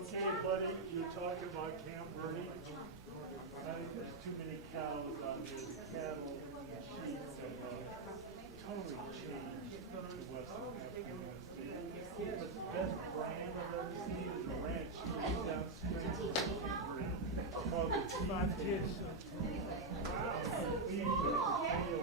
Okay, buddy, you're talking about Camp Bernie. I think there's too many cows on there. The cattle and sheep have totally changed the western Afghanistan. But the best brand I've ever seen is a ranch downstream from Bernie called the Sat Juggernauts. Wow. Beef with potato.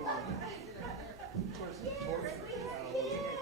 Of course, the torture cows.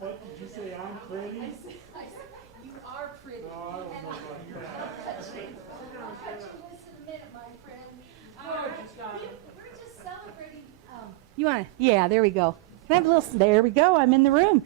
What did you say? I'm pretty? You are pretty. No, I don't know about that. I'll cut you loose in a minute, my friend. We're just celebrating. You want to? Yeah, there we go. Can I have a little? There we go. I'm in the room.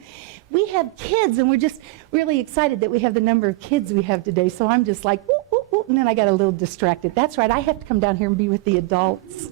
We have kids, and we're just really excited that we have the number of kids we have today. So I'm just like, woo, woo, woo, and then I got a little distracted. That's right. I have to come down here and be with the adults.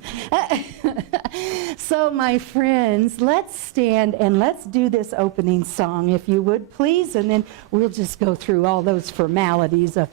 So, my friends, let's stand and let's do this opening song, if you would, please. And then we'll just go through all those formalities of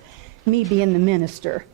me being the minister.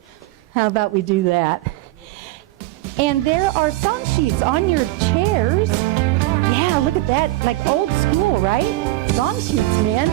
How about we do that? And there are song sheets on your chairs. Yeah, look at that. Like old school, right? Song sheets, man.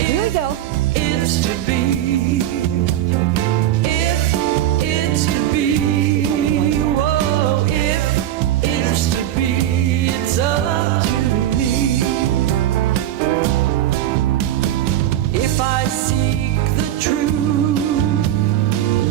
Here we go. It's to be. If it's to be. Whoa, if it's to be. It's up to me. If I seek the truth,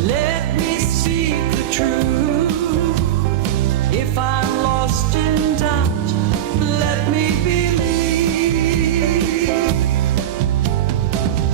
let me seek the truth. If I'm lost in doubt, let me believe.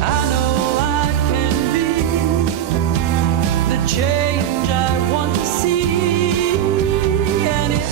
I know I can be the change I want to see. And if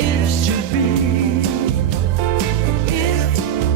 it's to be, if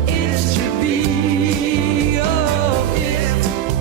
it's to be, oh, if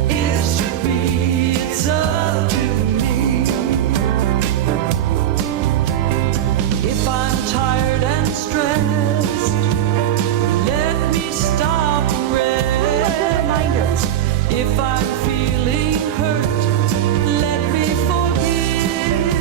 it's to be, it's up to me. If I'm tired and stressed, let me stop and rest. If I'm feeling hurt, let me forgive.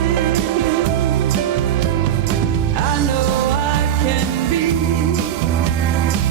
I know I can be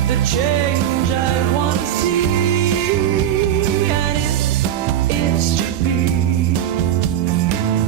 the change I want to see. And if it's to be,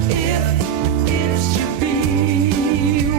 if it's to be,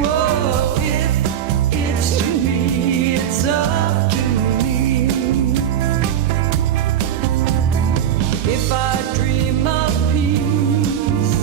whoa, if it's to be, it's up to me. If I dream of peace,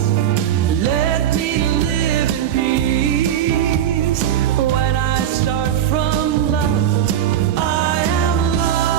let me live in peace. When I start from love, I am love.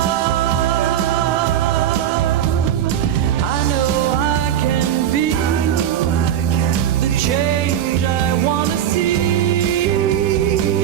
I know I can be the change I want to see.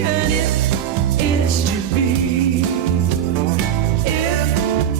And if it's to be, if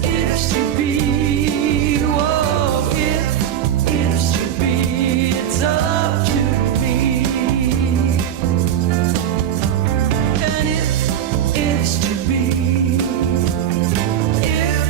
it's to be, whoa, if it's to be, it's up to me. And if it's to be, if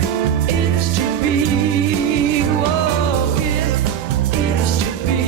it's to be, whoa, if it's to be,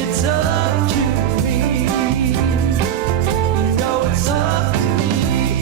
it's up to me. You know it's up to me.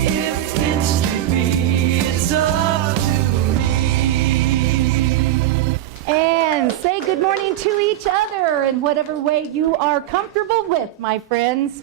If it's to be, it's up to me. And say good morning to each other in whatever way you are comfortable with, my friends.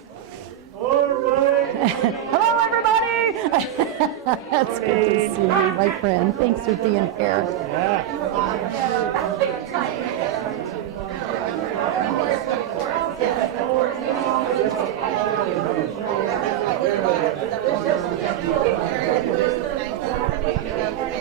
All right. Hello, everybody. That's good to see you, my friend. Thanks for being here.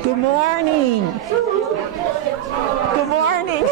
Good morning. Good morning.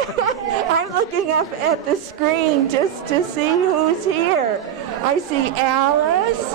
I'm looking up at the screen just to see who's here. I see Alice,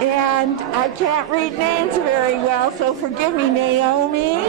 and I can't read names very well, so forgive me, Naomi,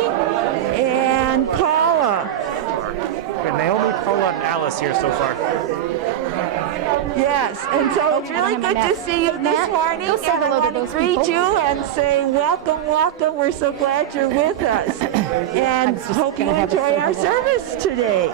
and Paula. Okay, Naomi, Paula, and Alice here so far. Yes, and so it's really good to see you this morning, Go say and I hello to want to those greet people. you and say welcome, welcome. We're so glad you're with us, and hope you gonna have a enjoy our syllable. service today.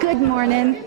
Good morning.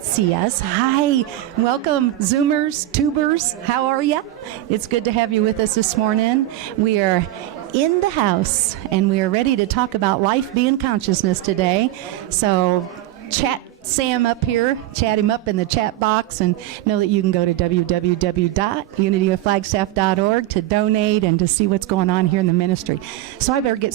See us. Hi. Welcome, Zoomers, Tubers. How are you? It's good to have you with us this morning. We are in the house, and we are ready to talk about life being consciousness today. So chat Sam up here, chat him up in the chat box, and know that you can go to www.unityofflagstaff.org to donate and to see what's going on here in the ministry. So I better get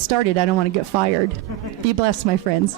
started. I don't want to get fired. Be blessed, my friends.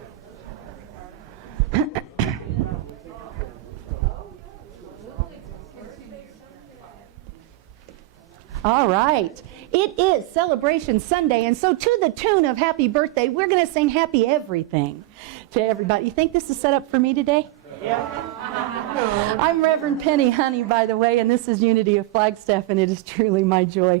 All right. It is Celebration Sunday, and so to the tune of Happy Birthday, we're going to sing Happy Everything to everybody. You think this is set up for me today? Yeah. I'm Reverend Penny Honey, by the way, and this is Unity of Flagstaff, and it is truly my joy.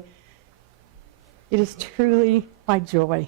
It is truly my joy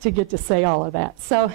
to get to say all of that. So,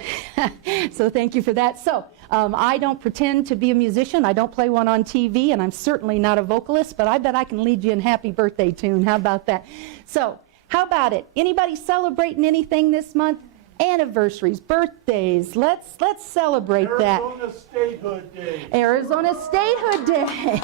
so thank you for that. So, I don't pretend to be a musician. I don't play one on TV, and I'm certainly not a vocalist, but I bet I can lead you in Happy Birthday tune. How about that? So, how about it? Anybody celebrating anything this month? Anniversaries, birthdays. Let's celebrate that. Arizona Statehood Day. Arizona Statehood Day.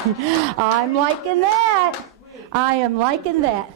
I'm liking that. I am liking that.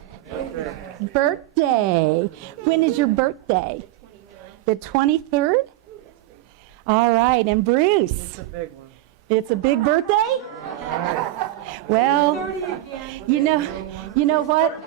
Birthday. When is your birthday? The 23rd? All right, and Bruce. It's a big one. It's a big birthday? Well, you know what?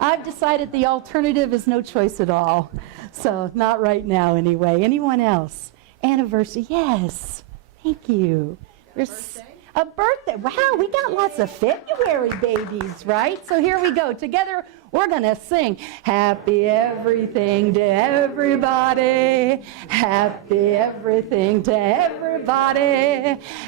I've decided the alternative is no choice at all. So, not right now anyway. Anyone else? Anniversary, yes. Thank you. There's a birthday. Wow, we got lots of February babies, right? So here we go. Together, we're going to sing Happy Everything to Everybody. Happy everything to everybody.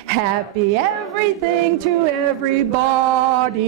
Happy everything to everybody.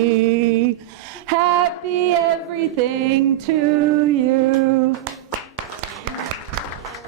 Happy everything to you.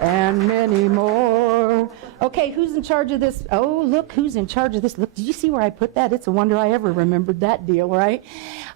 And many more. Okay, who's in charge of this? Oh, look, who's in charge of this? Look, did you see where I put that? It's a wonder I ever remembered that deal, right?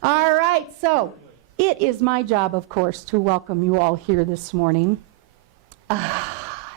All right, so it is my job, of course, to welcome you all here this morning.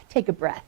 Take a breath.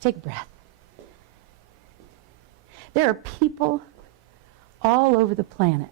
Take a breath. There are people all over the planet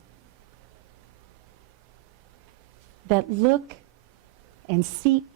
that look and seek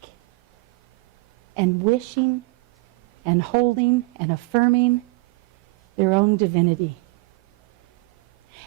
and wishing and holding and affirming their own divinity.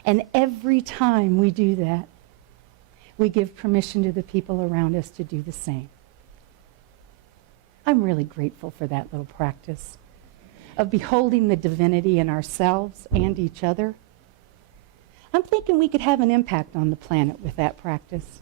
And every time we do that, we give permission to the people around us to do the same. I'm really grateful for that little practice of beholding the divinity in ourselves and each other. I'm thinking we could have an impact on the planet with that practice.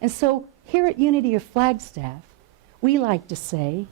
And so here at Unity of Flagstaff, we like to say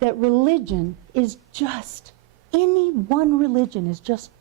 that religion is just, any one religion is just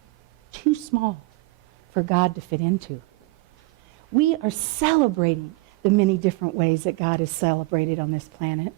too small for God to fit into. We are celebrating the many different ways that God is celebrated on this planet.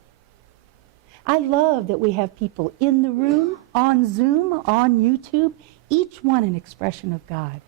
I love that we have people in the room, on Zoom, on YouTube, each one an expression of God,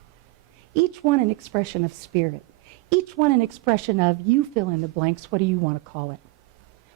each one an expression of spirit, each one an expression of, you fill in the blanks, what do you want to call it?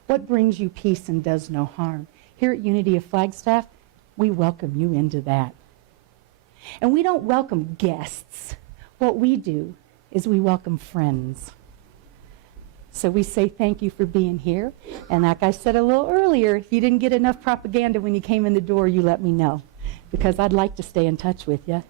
What brings you peace and does no harm? Here at Unity of Flagstaff, we welcome you into that. And we don't welcome guests. What we do is we welcome friends. So we say thank you for being here. And like I said a little earlier, if you didn't get enough propaganda when you came in the door, you let me know, because I'd like to stay in touch with you.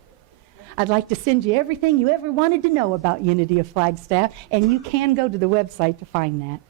I'd like to send you everything you ever wanted to know about Unity of Flagstaff, and you can go to the website to find that,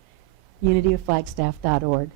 unityofflagstaff.org.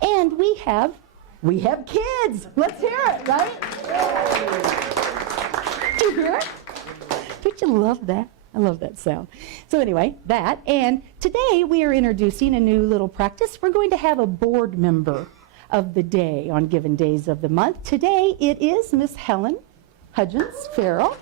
And we have kids. Let's hear it, right? Do you hear it? Don't you love that? I love that sound. So anyway, that, and today we are introducing a new little practice. We're going to have a board member of the day on given days of the month. Today it is Miss Helen Hudgens Farrell.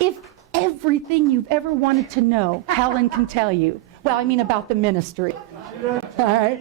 If everything you've ever wanted to know, Helen can tell you. Well, I mean about the ministry. All right?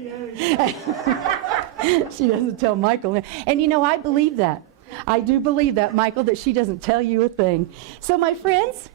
She doesn't tell Michael. And you know, I believe that. I do believe that, Michael, that she doesn't tell you a thing. So, my friends,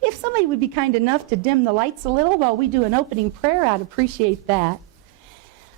if somebody would be kind enough to dim the lights a little while we do an opening prayer, I'd appreciate that.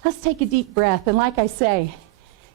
Let's take a deep breath. And like I say,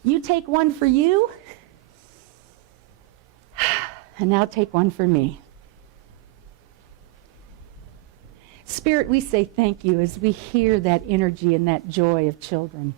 you take one for you, and now take one for me. Spirit, we say thank you as we hear that energy and that joy of children.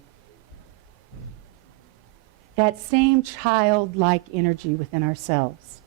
That same childlike energy within ourselves.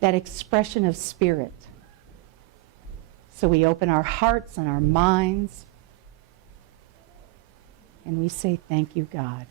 That expression of spirit. So we open our hearts and our minds and we say, thank you, God.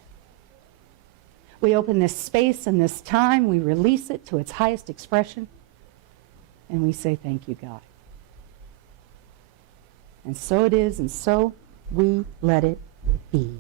We open this space and this time, we release it to its highest expression, and we say, thank you, God. And so it is, and so we let it be.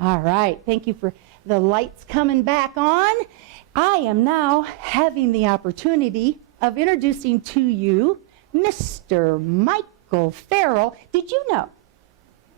All right, thank you for the lights coming back on. I am now having the opportunity of introducing to you Mr. Michael Farrell. Did you know?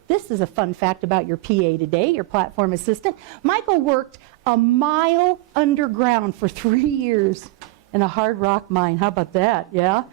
This is a fun fact about your PA today, your platform assistant. Michael worked a mile underground for 3 years in a hard rock mine. How about that, yeah?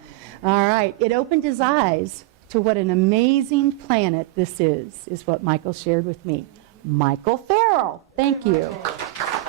All right, it opened his eyes to what an amazing planet this is what Michael shared with me. Michael Farrell, thank you.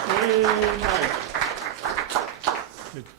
Hey, Mike.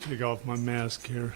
Take off my mask here.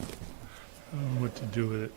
I don't know what to do with it.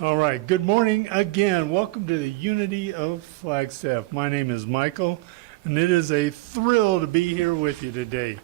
All right, good morning again. Welcome to the Unity of Flagstaff. My name is Michael, and it is a thrill to be here with you today.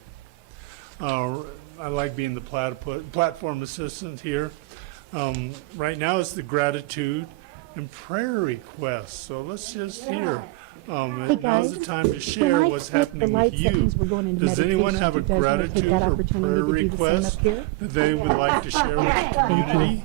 I like being the platform assistant here. Right now it's the gratitude and prayer requests. So let's just hear. Hey guys, now's the time to share what's happening with you. Does anyone have a gratitude or prayer request that they would like to share with the community?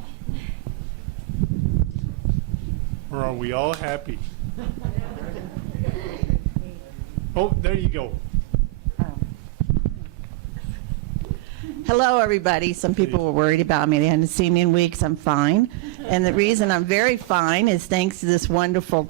Or are we all happy? Oh, there you go. Hello, everybody. Some people were worried about me. They hadn't seen me in weeks. I'm fine. And the reason I'm very fine is thanks to this wonderful,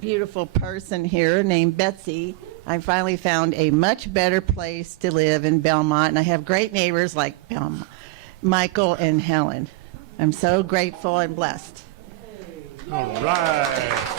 beautiful person here named Betsy. I finally found a much better place to live in Belmont, and I have great neighbors like Michael and Helen. I'm so grateful and blessed. All right.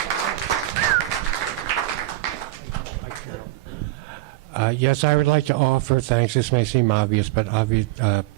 Yes, I would like to offer thanks. This may seem obvious, but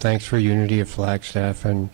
thanks for Unity of Flagstaff and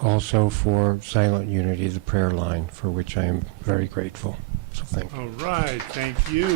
also for Silent Unity, the prayer line, for which I am very grateful. So thank you. All right. Thank you.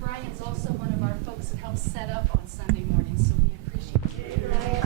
Brian's also one of our folks that helps set up on Sunday mornings, so we appreciate it.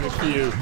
Good for you.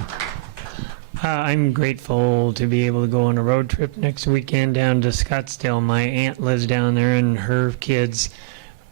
I'm grateful to be able to go on a road trip next weekend down to Scottsdale. My aunt lives down there, and her kids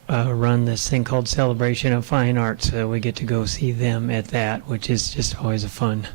run this thing called Celebration of Fine Arts. So we get to go see them at that, which is just always a fun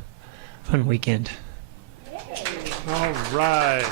weekend. All right.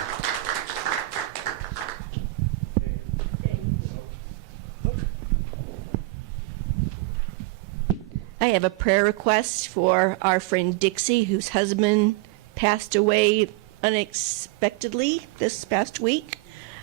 I have a prayer request for our friend Dixie, whose husband passed away unexpectedly this past week.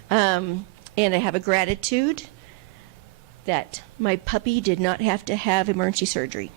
And I have a gratitude that my puppy did not have to have emergency surgery.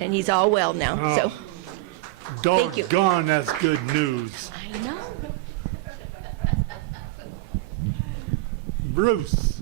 And he's all well now. Oh. So thank you. Doggone, that's good news. I know. Bruce.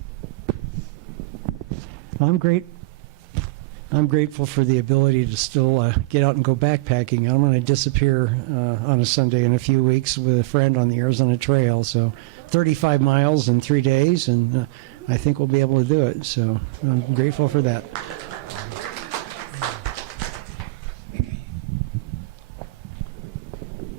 I'm grateful for the ability to still get out and go backpacking. I'm going to disappear on a Sunday in a few weeks with a friend on the Arizona Trail. So 35 miles in 3 days, and I think we'll be able to do it. So I'm grateful for that.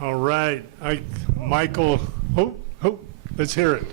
All right. Michael. Oh, let's hear it.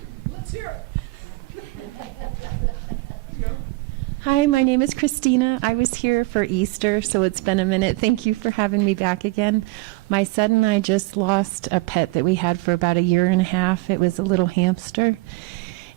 Hi, my name is Christina. I was here for Easter, so it's been a minute. Thank you for having me back again. My son and I just lost a pet that we had for about 1.5 years. It was a little hamster,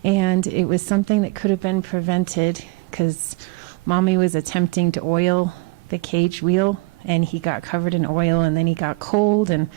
and it was something that could have been prevented because Mommy was attempting to oil the cage wheel, and he got covered in oil, and then he got cold, and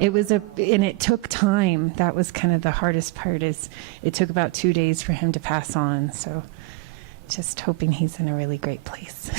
it took time. That was kind of the hardest part. Is it took about 2 days for him to pass on. So just hoping he's in a really great place.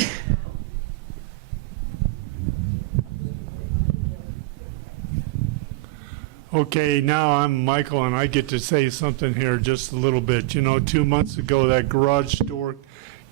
Okay, now I'm Michael, and I get to say something here just a little bit. You know, 2 months ago, that garage door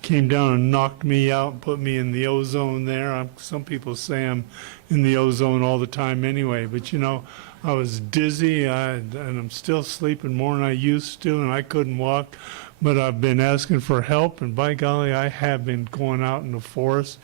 came down and knocked me out and put me in the ozone there. Some people say I'm in the ozone all the time anyway, but you know, I was dizzy, and I'm still sleeping more than I used to, and I couldn't walk. But I've been asking for help, and by golly, I have been going out in the forest.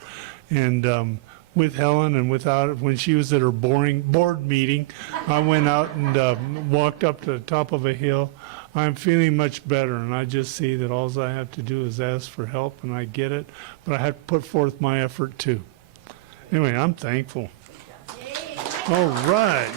And with Helen and when she was at her board meeting, I went out and walked up to the top of a hill. I'm feeling much better, and I just see that all I have to do is ask for help, and I get it. But I have to put forth my effort, too. Anyway, I'm thankful. All right.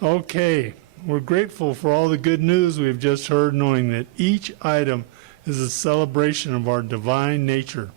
Okay. We're grateful for all the good news we've just heard, knowing that each item is a celebration of our divine nature.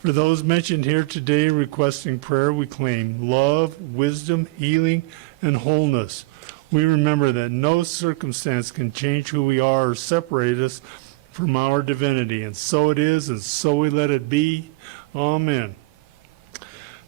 For those mentioned here today requesting prayer, we claim love, wisdom, healing, and wholeness. We remember that no circumstance can change who we are or separate us from our divinity. And so it is, and so we let it be. Amen.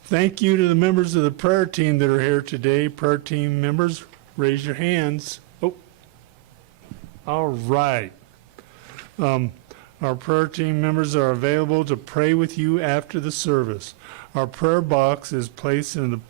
Thank you to the members of the prayer team that are here today. Prayer team members, raise your hands. Oh, all right. Our prayer team members are available to pray with you after the service. Our prayer box is placed in the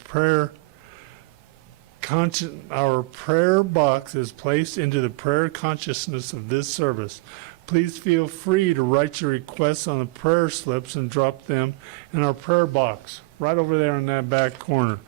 our prayer box is placed into the prayer consciousness of this service. Please feel free to write your requests on the prayer slips and drop them in our prayer box right over there in that back corner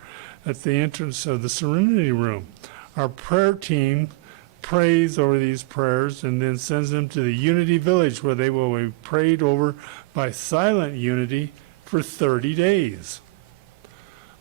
at the entrance of the Serenity Room. Our prayer team prays over these prayers and then sends them to the Unity Village, where they will be prayed over by Silent Unity for 30 days.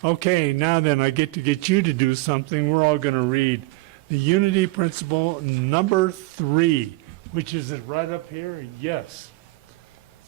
Okay, now then, I get to get you to do something. We're all going to read the Unity Principle number 3, which is it right up here? Yes.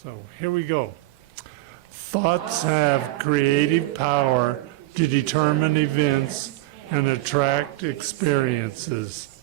So here we go. Thoughts have creative power to determine events and attract experiences.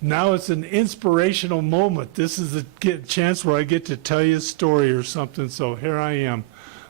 Now it's an inspirational moment. This is a chance where I get to tell you a story or something, so here I am.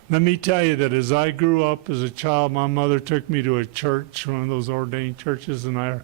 Let me tell you that as I grew up as a child, my mother took me to a church, one of those ordained churches, and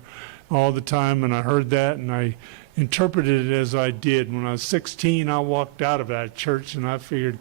all the time, and I heard that, and I interpreted it as I did. When I was 16, I walked out of that church, and I figured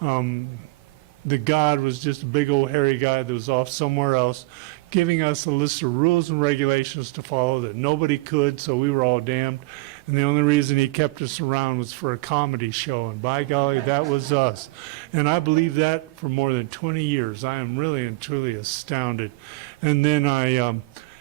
that God was just a big old hairy guy that was off somewhere else, giving us a list of rules and regulations to follow that nobody could, so we were all damned. And the only reason he kept us around was for a comedy show, and by golly, that was us. And I believed that for more than 20 years. I am really and truly astounded. And then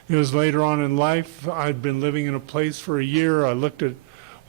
it was later on in life, I'd been living in a place for a year. I looked at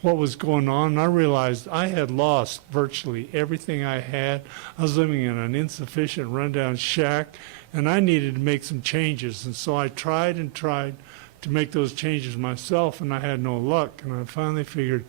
what was going on, and I realized I had lost virtually everything I had. I was living in an insufficient, rundown shack, and I needed to make some changes. And so I tried and tried to make those changes myself, and I had no luck. And I finally figured,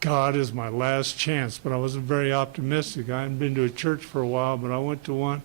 God is my last chance. But I wasn't very optimistic. I hadn't been to a church for a while, but I went to one,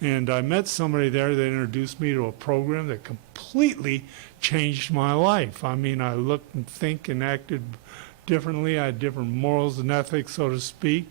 and I met somebody there that introduced me to a program that completely changed my life. I mean, I looked and think and acted differently. I had different morals and ethics, so to speak.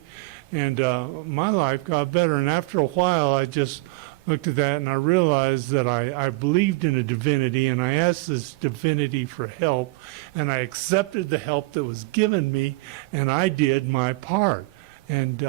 And my life got better. And after a while, I just looked at that and I realized that I believed in a divinity, and I asked this divinity for help, and I accepted the help that was given me, and I did my part. And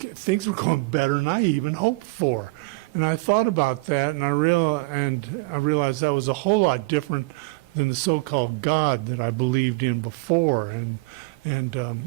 things were going better than I even hoped for. And I thought about that, and I realized that was a whole lot different than the so-called God that I believed in before. And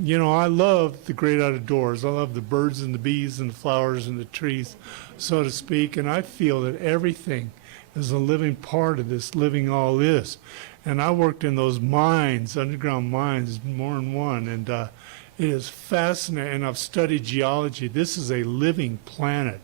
you know, I love the great outdoors. I love the birds and the bees and the flowers and the trees, so to speak. And I feel that everything is a living part of this living all is. And I worked in those mines, underground mines, more than one. And it is fascinating. And I've studied geology. This is a living planet.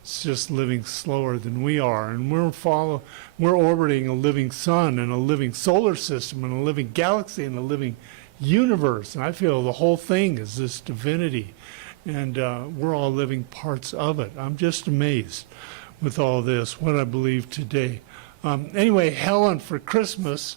It's just living slower than we are. And we're orbiting a living sun and a living solar system and a living galaxy and a living universe. And I feel the whole thing is this divinity. And we're all living parts of it. I'm just amazed with all this, what I believe today. Anyway, Helen, for Christmas,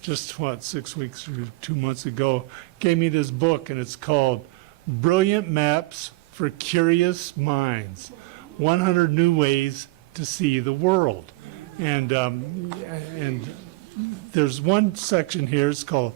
just 6 weeks or 2 months ago, gave me this book, and it's called Brilliant Maps for Curious Minds, 100 New Ways to See the World. And there's one section here, it's called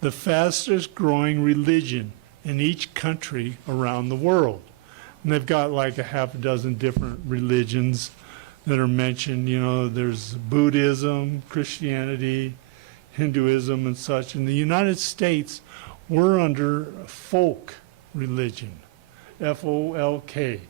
The Fastest Growing Religion in Each Country Around the World. And they've got like a half a dozen different religions that are mentioned. You know, there's Buddhism, Christianity, Hinduism, and such. In the United States, we're under folk religion, F-O-L-K.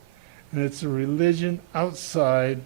And it's a religion outside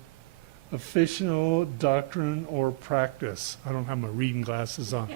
official doctrine or practice. I don't have my reading glasses on.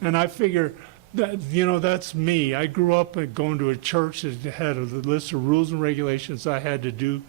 And I figure that, you know, that's me. I grew up going to a church that had a list of rules and regulations I had to do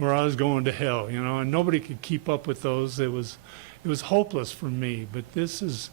or I was going to hell, you know, and nobody could keep up with those. It was hopeless for me. But this is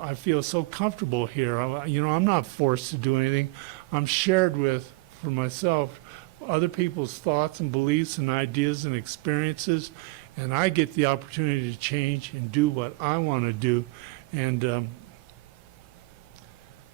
I feel so comfortable here. You know, I'm not forced to do anything. I'm shared with, for myself, other people's thoughts and beliefs and ideas and experiences, and I get the opportunity to change and do what I want to do. And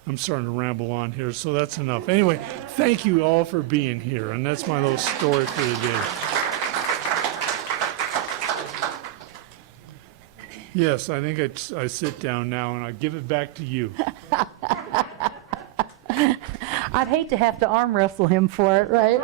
I'm starting to ramble on here, so that's enough. Anyway, thank you all for being here, and that's my little story for today. Yes, I think I sit down now, and I give it back to you. I'd hate to have to arm wrestle him for it, right?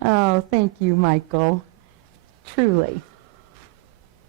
Oh, thank you, Michael. Truly.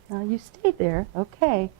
Now you stay there. Okay.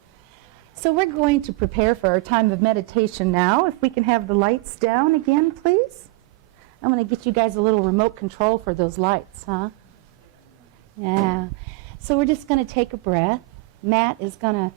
So we're going to prepare for our time of meditation now. If we can have the lights down again, please. I'm going to get you guys a little remote control for those lights, huh? Yeah. So we're just going to take a breath. Matt is going to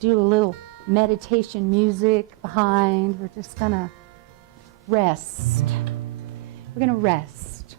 do a little meditation music behind. We're just going to rest. We're going to rest.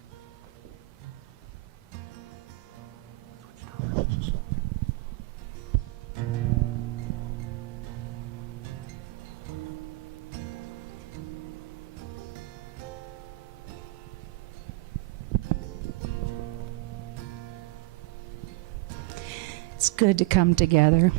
good to come together.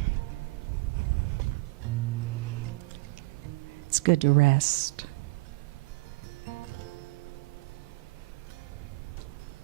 It's good to rest.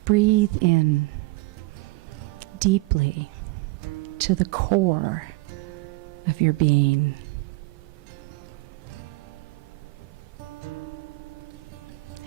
Breathe in deeply to the core of your being.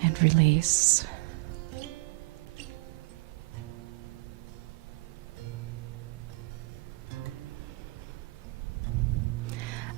And release.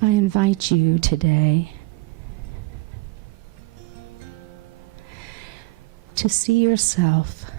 I invite you today to see yourself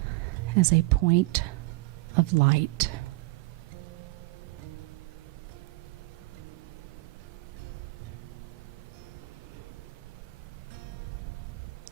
as a point of light.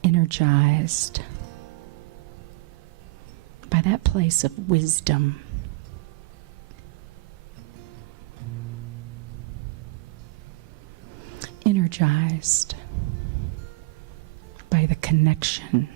Energized by that place of wisdom. Energized by the connection.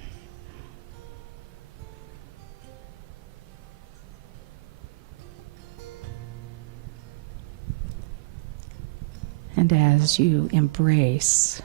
And as you embrace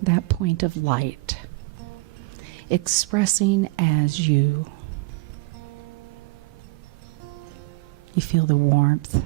that point of light, expressing as you feel the warmth,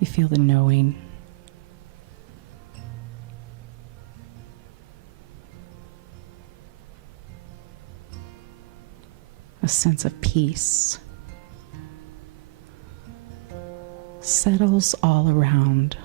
you feel the knowing, a sense of peace settles all around.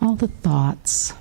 All the thoughts,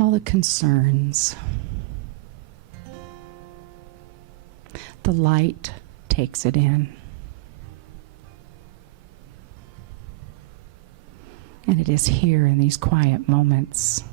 all the concerns, the light takes it in. And it is here in these quiet moments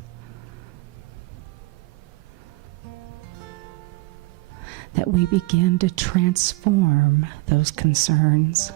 that we begin to transform those concerns.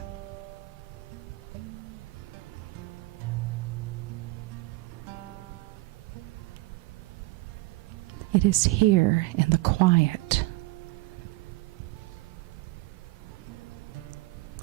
It is here in the quiet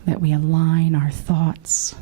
that we align our thoughts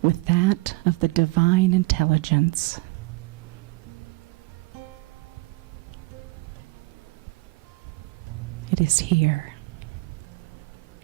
with that of the divine intelligence. It is here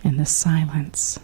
in the silence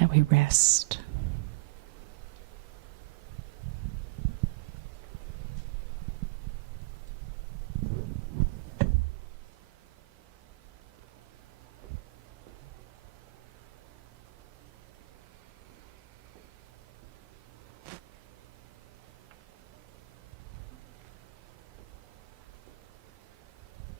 that we rest.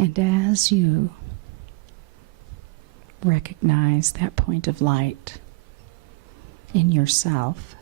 And as you recognize that point of light in yourself,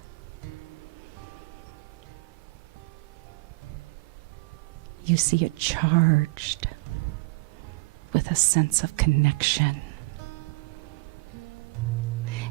you see it charged with a sense of connection.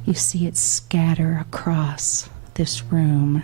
You see it scatter across this room,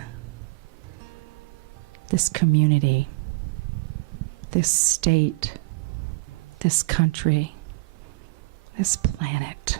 this community, this state, this country, this planet.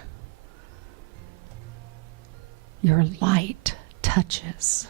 Your light touches,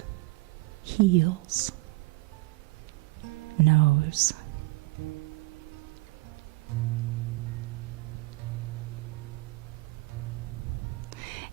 heals, knows.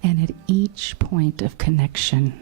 And at each point of connection,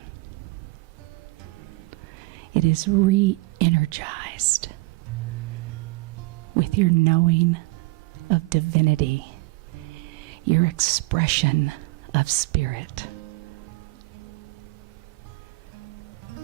it is re-energized with your knowing of divinity, your expression of spirit.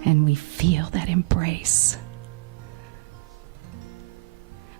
And we feel that embrace.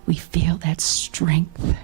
We feel that strength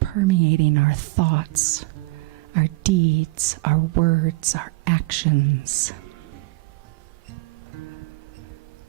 permeating our thoughts, our deeds, our words, our actions.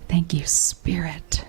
Thank you, Spirit.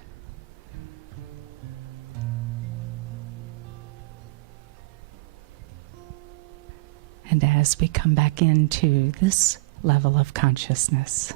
And as we come back into this level of consciousness,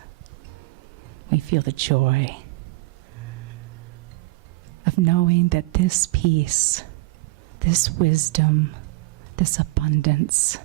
we feel the joy of knowing that this peace, this wisdom, this abundance,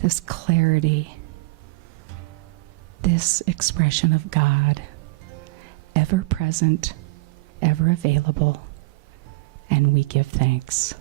this clarity, this expression of God, ever present, ever available, and we give thanks.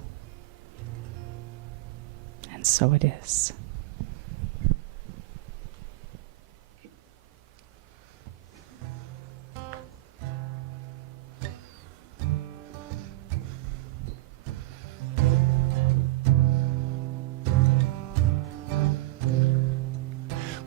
And so it is.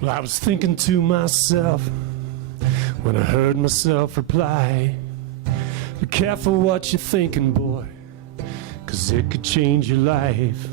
Well, I was thinking to myself when I heard myself reply, be careful what you're thinking, boy, 'cause it could change your life.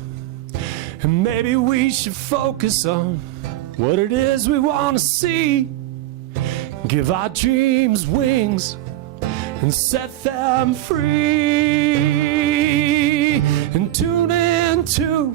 And maybe we should focus on what it is we want to see, give our dreams wings and set them free, and tune into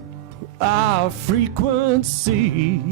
our frequency.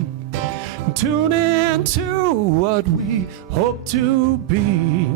Tune into what we hope to be.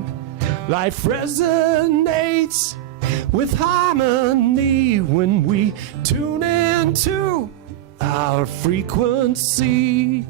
Life resonates with harmony when we tune into our frequency.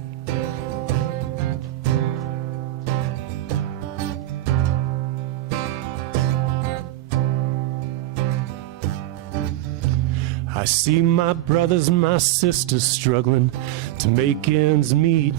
I see my brothers and my sisters struggling to make ends meet.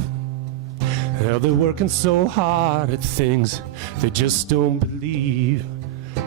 Hell, they're working so hard at things they just don't believe.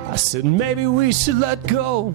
I said maybe we should let go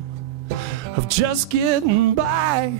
of just getting by,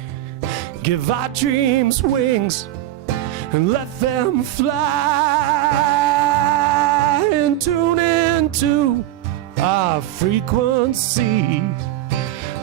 give our dreams wings and let them fly, and tune into our frequencies.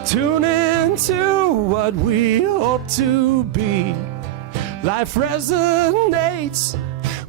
Tune into what we hope to be. Life resonates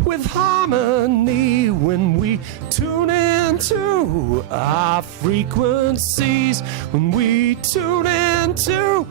with harmony when we tune into our frequencies. When we tune into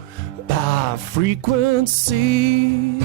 our frequencies.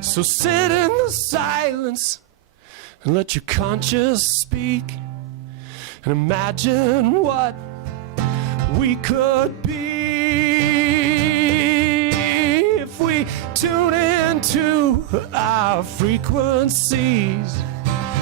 So sit in the silence and let your conscience speak, and imagine what we could be if we tune into our frequencies,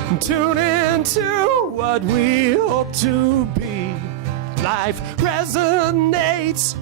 and tune into what we hope to be. Life resonates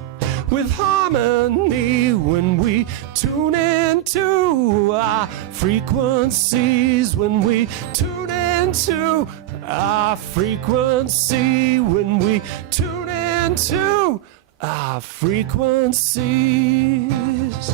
with harmony when we tune into our frequencies. When we tune into our frequency. When we tune into our frequencies.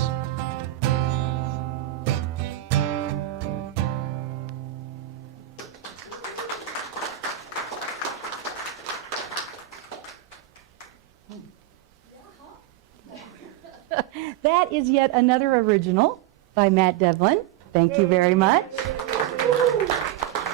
That is yet another original by Matt Devlin. Thank you very much.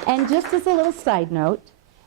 And just as a little side note,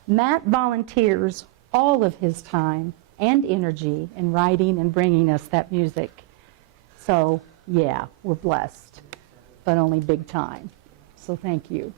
Matt volunteers all of his time and energy in writing and bringing us that music. So, yeah, we're blessed, but only big time. So thank you.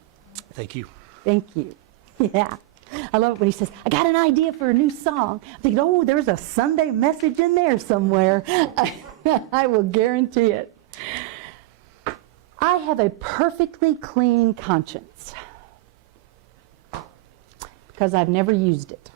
Thank you. Thank you. Yeah. I love it when he says, I got an idea for a new song. I'm thinking, oh, there's a Sunday message in there somewhere. I will guarantee it. I have a perfectly clean conscience. because I've never used it.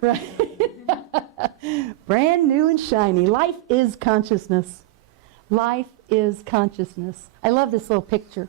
Right. Brand new and shiny. Life is consciousness. Life is consciousness. I love this little picture.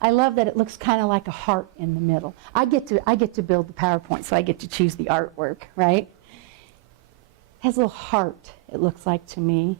I love that it looks kind of like a heart in the middle. I get to build the PowerPoint, so I get to choose the artwork, right? It has a little heart, it looks like to me.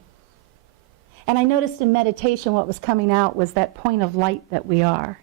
And I noticed in meditation what was coming out was that point of light that we are.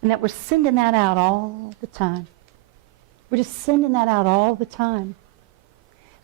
And that we're sending that out all the time. We're just sending that out all the time.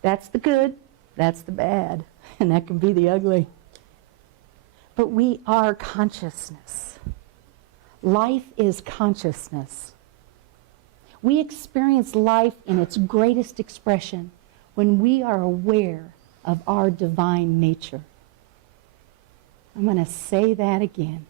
That's the good, that's the bad, and that can be the ugly. But we are consciousness. Life is consciousness. We experience life in its greatest expression when we are aware of our divine nature. I'm going to say that again.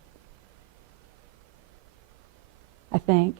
I think.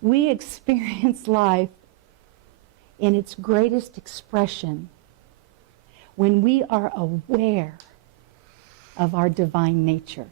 We experience life in its greatest expression when we are aware of our divine nature.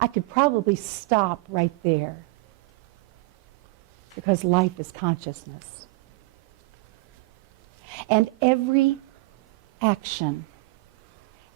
I could probably stop right there because life is consciousness. And every action,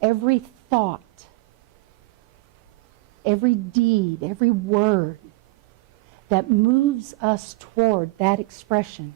every thought, every deed, every word that moves us toward that expression,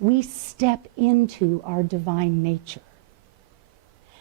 we step into our divine nature.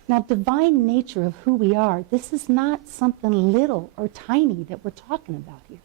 Now, divine nature of who we are, this is not something little or tiny that we're talking about here.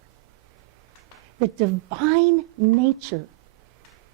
The divine nature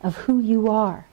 of who you are.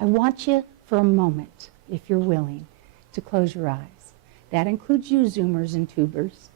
I want you for a moment, if you're willing, to close your eyes. That includes you Zoomers and tubers,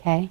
okay?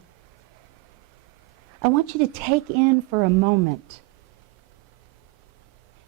I want you to take in for a moment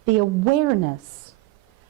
the awareness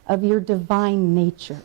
of your divine nature.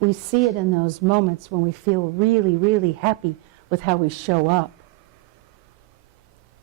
We see it in those moments when we feel really, really happy with how we show up.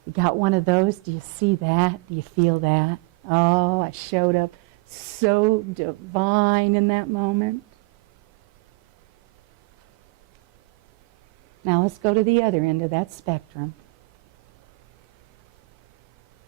You got one of those? Do you see that? Do you feel that? Oh, I showed up so divine in that moment. Now let's go to the other end of that spectrum.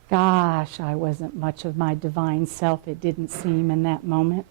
Gosh, I wasn't much of my divine self, it didn't seem in that moment.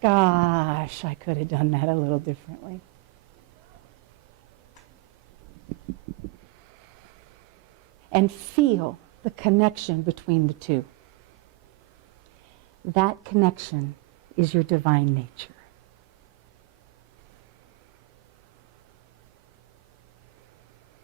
Gosh, I could have done that a little differently. And feel the connection between the two. That connection is your divine nature.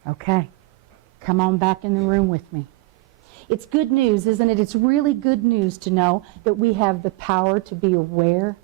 Okay, come on back in the room with me. It's good news, isn't it? It's really good news to know that we have the power to be aware.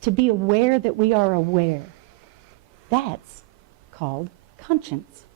To be aware that we are aware. That's called conscience.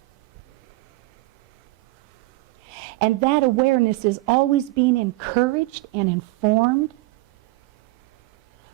And that awareness is always being encouraged and informed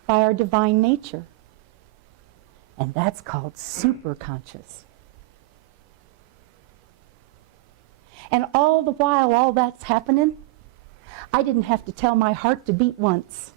by our divine nature. And that's called superconscious. And all the while all that's happening, I didn't have to tell my heart to beat once.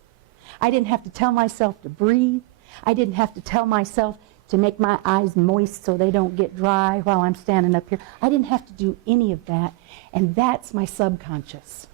I didn't have to tell myself to breathe. I didn't have to tell myself to make my eyes moist so they don't get dry while I'm standing up here. I didn't have to do any of that. And that's my subconscious.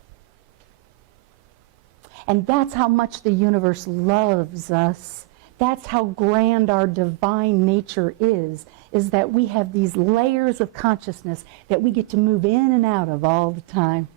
And that's how much the universe loves us. That's how grand our divine nature is that we have these layers of consciousness that we get to move in and out of all the time.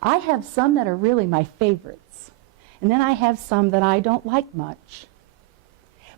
I have some that are really my favorites. And then I have some that I don't like much.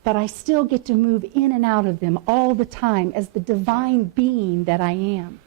But I still get to move in and out of them all the time as the divine being that I am.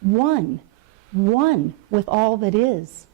One with all that is.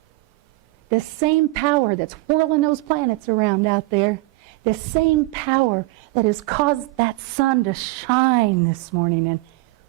The same power that's whirling those planets around out there, the same power that has caused that sun to shine this morning and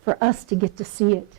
for us to get to see it.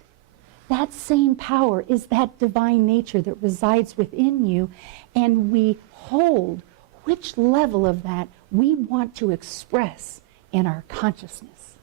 That same power is that divine nature that resides within you, and we hold which level of that we want to express in our consciousness.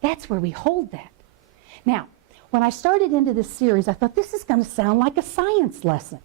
That's where we hold that. Now, when I started into this series, I thought this is going to sound like a science lesson.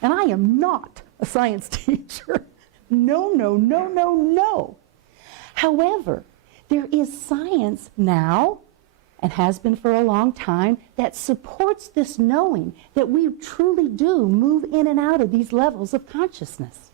And I am not a science teacher. No, no, no, no, no. However, there is science now, and has been for a long time, that supports this knowing that we truly do move in and out of these levels of consciousness.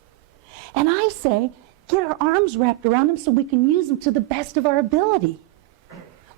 And I say, get our arms wrapped around them so we can use them to the best of our ability.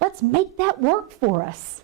Let's make that work for us.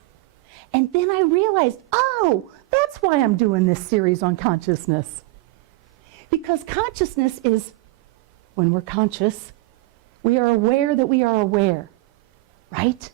And then I realized, oh, that's why I'm doing this series on consciousness. Because consciousness is, when we're conscious, we are aware that we are aware, right?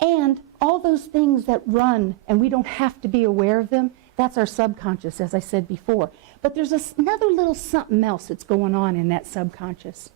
And all those things that run, and we don't have to be aware of them, that's our subconscious, as I said before. But there's another little something else that's going on in that subconscious.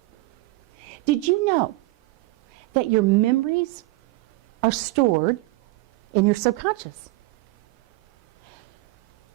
Did you know that your memories are stored in your subconscious?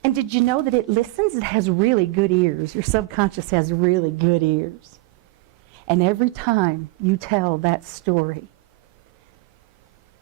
And did you know that it listens? It has really good ears. Your subconscious has really good ears. And every time you tell that story,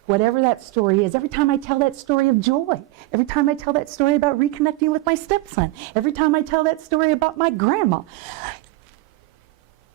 whatever that story is, every time I tell that story of joy, every time I tell that story about reconnecting with my stepson, every time I tell that story about my grandma,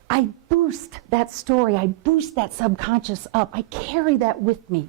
I boost that story, I boost that subconscious up. I carry that with me.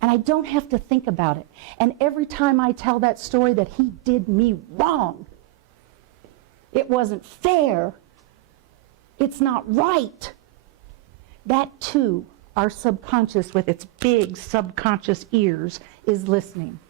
And I don't have to think about it. And every time I tell that story that he did me wrong, it wasn't fair, it's not right, that too, our subconscious with its big subconscious ears is listening.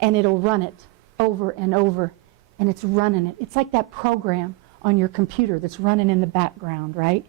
And it'll run it over and over, and it's running it. It's like that program on your computer that's running in the background, right?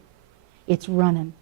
It's running.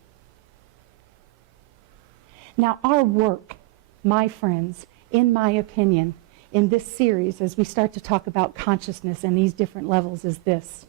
Now, our work, my friends, in my opinion, in this series, as we start to talk about consciousness and these different levels, is this.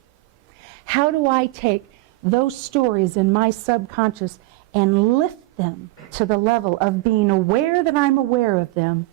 How do I take those stories in my subconscious and lift them to the level of being aware that I'm aware of them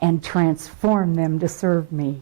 and transform them to serve me?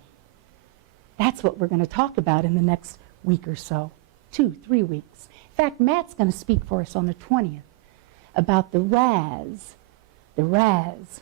That's what we're going to talk about in the next week or so, 2-3 weeks. In fact, Matt's going to speak for us on the 20th about the RAS. The RAS.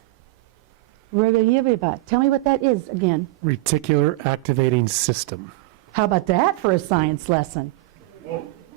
Tell me what that is again. Reticular activating system. How about that for a science lesson?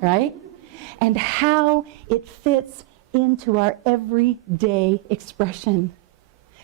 Right? And how it fits into our everyday expression.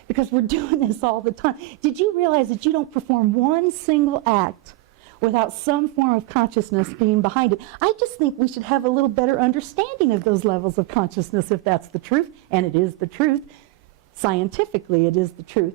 Because we're doing this all the time. Did you realize that you don't perform one single act without some form of consciousness being behind it? I just think we should have a little better understanding of those levels of consciousness if that's the truth, and it is the truth. Scientifically, it is the truth.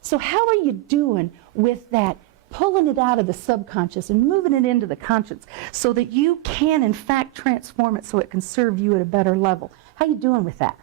So how are you doing with that, pulling it out of the subconscious and moving it into the conscious so that you can, in fact, transform it so it can serve you at a better level? How are you doing with that?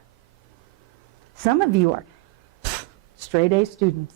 Some of you are straight A students.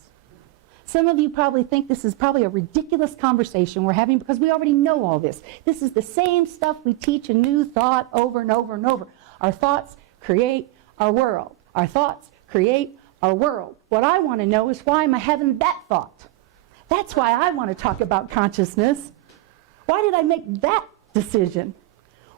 Some of you probably think this is probably a ridiculous conversation we're having because we already know all this. This is the same stuff we teach a new thought over and over and over. Our thoughts create our world. Our thoughts create our world. What I want to know is, why am I having that thought? That's why I want to talk about consciousness. Why did I make that decision?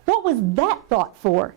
What was that thought for?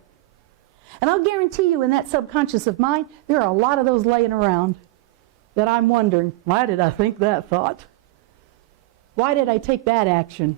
And I'll guarantee you, in that subconscious of mine, there are a lot of those laying around that I'm wondering, why did I think that thought? Why did I take that action?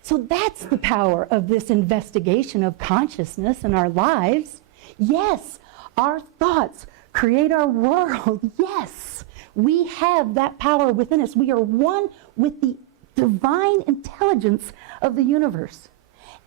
So that's the power of this investigation of consciousness in our lives. Yes, our thoughts create our world. Yes, we have that power within us. We are one with the divine intelligence of the universe.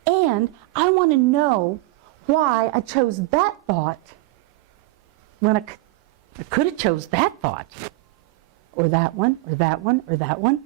And I want to know why I chose that thought when I could have chose that thought, or that one, or that one, or that one.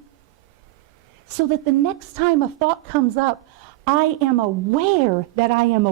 So that the next time a thought comes up, I am aware that I'm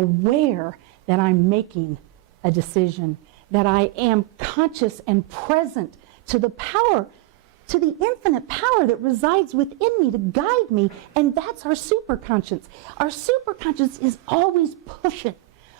making a decision, that I am conscious and present to the power, to the infinite power that resides within me to guide me, and that's our superconscious. Our superconscious is always pushing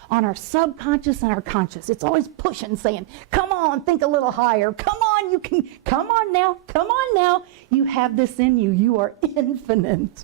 on our subconscious and our conscious. It's always pushing, saying, come on, think a little higher. Come on, you can, come on now. You have this in you. You are infinite.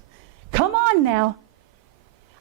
Come on now.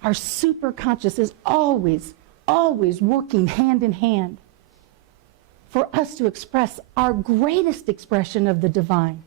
Our superconscious is always always working hand in hand for us to express our greatest expression of the divine.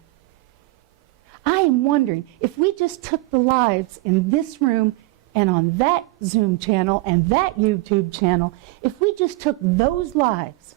I am wondering if we just took the lives in this room and on that Zoom channel and that YouTube channel, if we just took those lives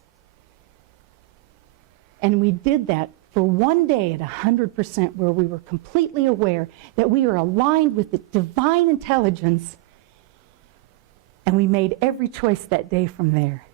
and we did that for one day at 100%, where we were completely aware that we are aligned with the divine intelligence, and we made every choice that day from there.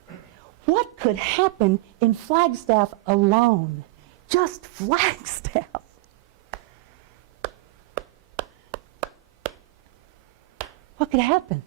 What could happen in Flagstaff alone? Just Flagstaff. What could happen?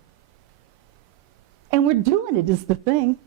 And we're doing it is the thing.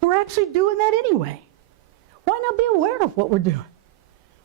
We're actually doing that anyway. Why not be aware of what we're doing?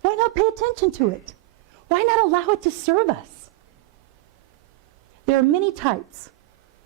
Why not pay attention to it? Why not allow it to serve us? There are many types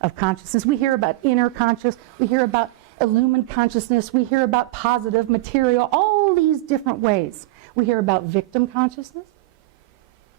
of consciousness. We hear about inner conscious, we hear about illumined consciousness, we hear about positive material, all these different ways. We hear about victim consciousness.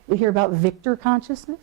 We hear about victor consciousness.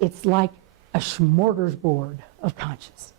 It's like a smorgasbord of conscious.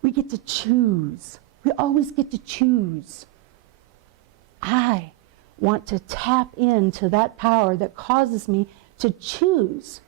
We get to choose. We always get to choose. I want to tap into that power that causes me to choose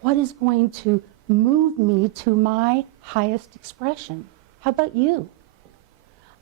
what is going to move me to my highest expression. How about you?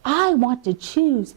I want to choose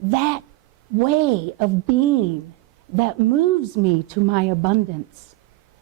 that way of being that moves me to my abundance,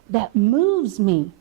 that moves me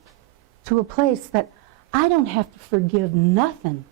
to a place that I don't have to forgive nothing,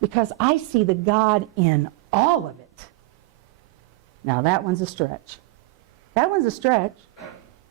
because I see the God in all of it. Now that one's a stretch. That one's a stretch.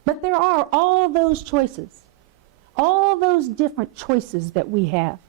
But there are all those choices, all those different choices that we have.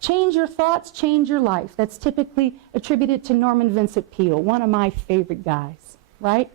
Change your thoughts, change your life. That's typically attributed to Norman Vincent Peale, one of my favorite guys, right?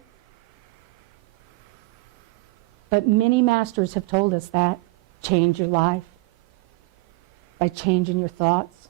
But many masters have told us that. Change your life by changing your thoughts.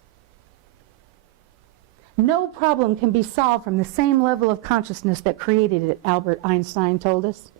No problem can be solved from the same level of consciousness that created it, Albert Einstein told us.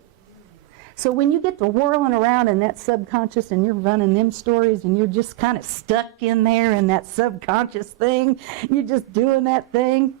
So when you get to whirling around in that subconscious and you're running them stories and you're just kind of stuck in there in that subconscious thing, you're just doing that thing,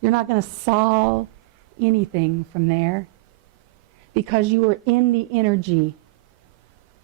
you're not going to solve anything from there, because you are in the energy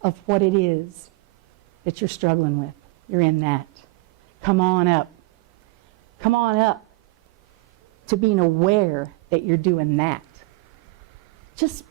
of what it is that you're struggling with. You're in that. Come on up. Come on up to being aware that you're doing that. Just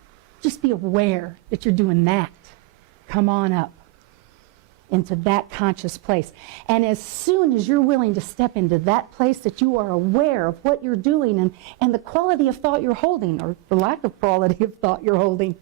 be aware that you're doing that. Come on up into that conscious place. And as soon as you're willing to step into that place that you are aware of what you're doing and the quality of thought you're holding, or the lack of quality of thought you're holding,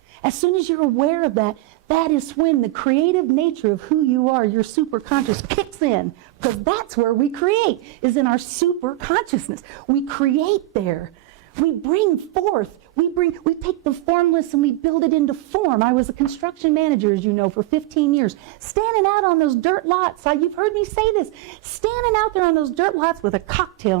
as soon as you're aware of that, that is when the creative nature of who you are, your superconscious, kicks in. Because that's where we create, is in our superconsciousness. We create there. We bring forth. We take the formless and we build it into form. I was a construction manager, as you know, for 15 years. Standing out on those dirt lots. You've heard me say this. Standing out there on those dirt lots with a cocktail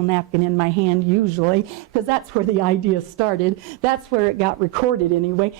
napkin in my hand, usually, because that's where the idea started. That's where it got recorded anyway.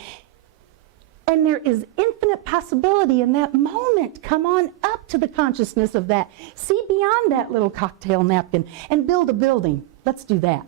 And there is infinite possibility in that moment. Come on up to the consciousness of that. See beyond that little cocktail napkin and build a building. Let's do that.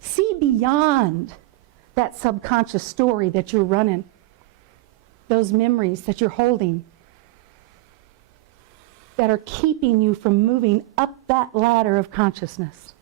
See beyond that subconscious story that you're running, those memories that you're holding that are keeping you from moving up that ladder of consciousness.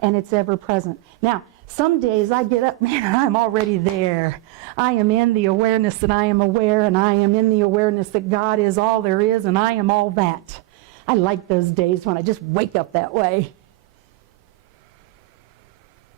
And it's ever present. Now, some days I get up, man, and I'm already there. I am in the awareness that I am aware, and I am in the awareness that God is all there is, and I am all that. I like those days when I just wake up that way.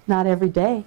Not every day.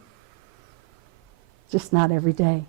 Just not every day.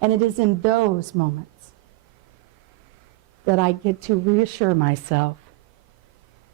And it is in those moments that I get to reassure myself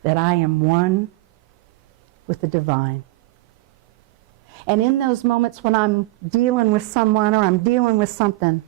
that I am one with the divine. And in those moments when I'm dealing with someone or I'm dealing with something,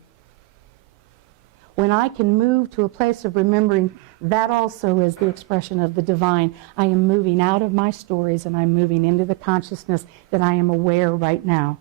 when I can move to a place of remembering that also is the expression of the divine, I am moving out of my stories and I'm moving into the consciousness that I am aware right now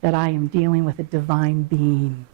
that I am dealing with a divine being.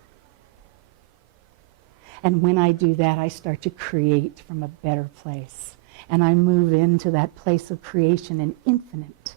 And when I do that, I start to create from a better place. And I move into that place of creation and infinite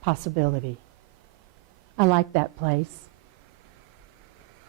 possibility. I like that place.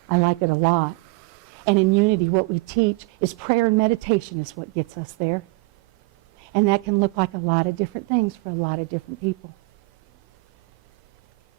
I like it a lot. And in Unity, what we teach is prayer and meditation is what gets us there. And that can look like a lot of different things for a lot of different people.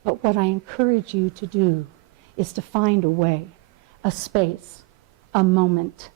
But what I encourage you to do is to find a way, a space, a moment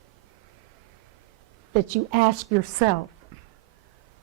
that you ask yourself,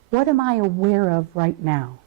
what am I aware of right now?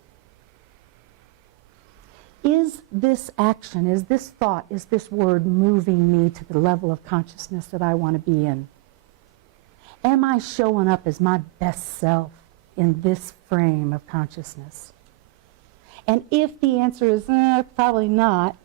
Is this action, is this thought, is this word moving me to the level of consciousness that I want to be in? Am I showing up as my best self in this frame of consciousness? And if the answer is probably not,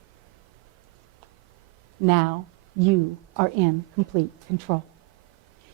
now you are in complete control.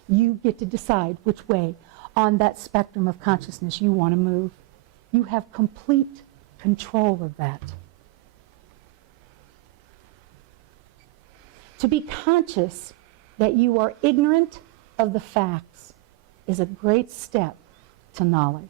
You get to decide which way on that spectrum of consciousness you want to move. You have complete control of that. To be conscious that you are ignorant of the facts is a great step to knowledge.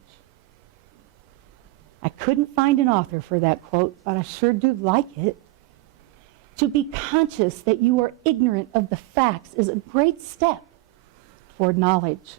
I couldn't find an author for that quote, but I sure do like it. To be conscious that you are ignorant of the facts is a great step toward knowledge.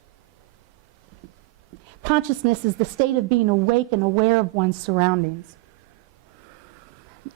Consciousness is the state of being awake and aware of one's surroundings.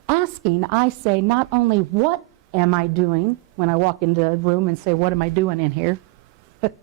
Asking, I say, not only what am I doing when I walk into a room and say, what am I doing in here?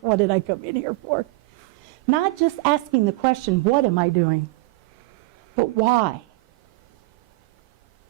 What did I come in here for? Not just asking the question, what am I doing? But why?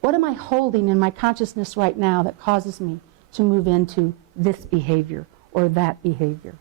What am I holding in my consciousness right now that causes me to move into this behavior or that behavior?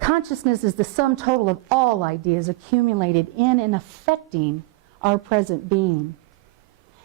Consciousness is the sum total of all ideas accumulated in and affecting our present being.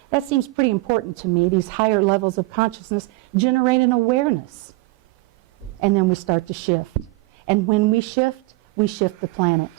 That seems pretty important to me. These higher levels of consciousness generate an awareness. And then we start to shift. And when we shift the planet.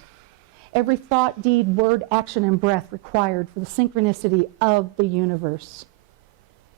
Every thought, deed, word, action, and breath required for the synchronicity of the universe.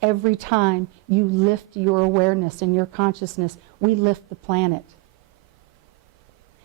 Every time you lift your awareness and your consciousness, we lift the planet.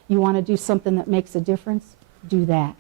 You want to do something that makes a difference? Do that.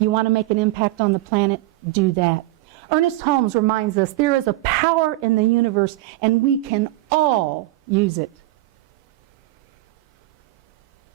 You want to make an impact on the planet? Do that. Ernest Holmes reminds us there is a power in the universe and we can all use it.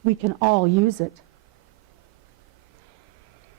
We can all use it.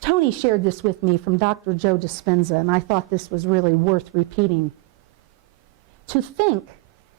Tony shared this with me from Dr. Joe Dispenza, and I thought this was really worth repeating. To think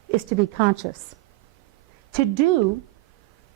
is to be conscious. To do,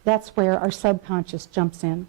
that's where our subconscious jumps in.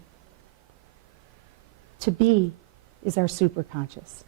To be is our superconscious.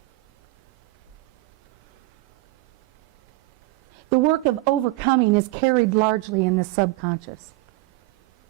The work of overcoming is carried largely in the subconscious.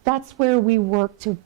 That's where we work to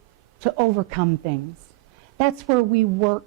overcome things. That's where we work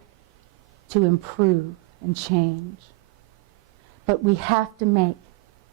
to improve and change. But we have to make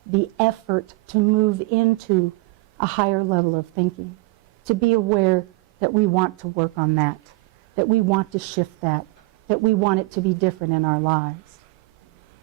the effort to move into a higher level of thinking, to be aware that we want to work on that we want to shift that we want it to be different in our lives.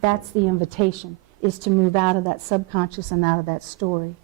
That's the invitation, is to move out of that subconscious and out of that story.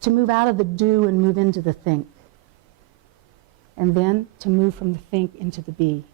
To move out of the do and move into the think. And then to move from the think into the be.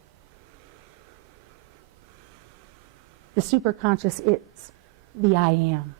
The superconscious is the I am.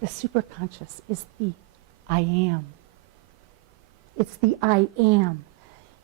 The superconscious is the I am. It's the I am.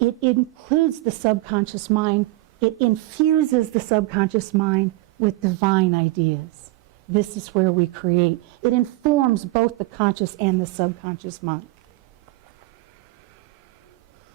It includes the subconscious mind. It infuses the subconscious mind with divine ideas. This is where we create. It informs both the conscious and the subconscious mind.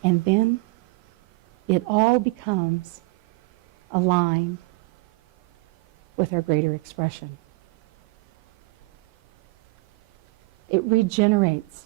And then it all becomes aligned with our greater expression. It regenerates.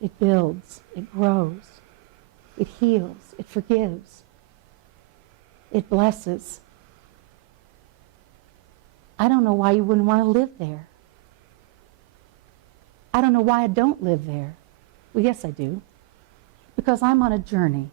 It builds. It grows. It heals. It forgives. It blesses. I don't know why you wouldn't want to live there. I don't know why I don't live there. Well, yes, I do. Because I'm on a journey.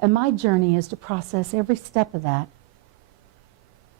And my journey is to process every step of that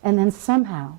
and then somehow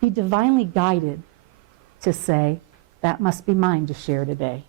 be divinely guided to say, that must be mine to share today.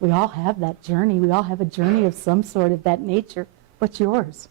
We all have that journey. We all have a journey of some sort of that nature. What's yours?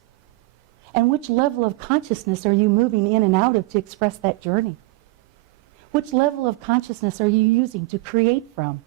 And which level of consciousness are you moving in and out of to express that journey? Which level of consciousness are you using to create from?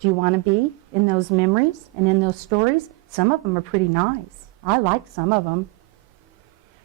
Do you want to be in those memories and in those stories? Some of them are pretty nice. I like some of them.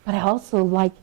But I also like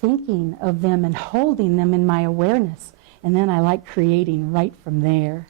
thinking of them and holding them in my awareness. And then I like creating right from there.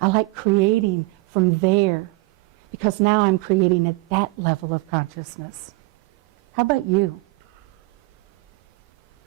I like creating from there because now I'm creating at that level of consciousness. How about you?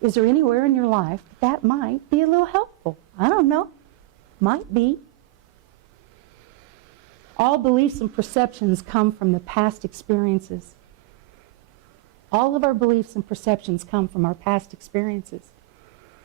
Is there anywhere in your life that might be a little helpful? I don't know. Might be. All beliefs and perceptions come from the past experiences. All of our beliefs and perceptions come from our past experiences.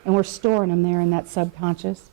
And we're storing them there in that subconscious.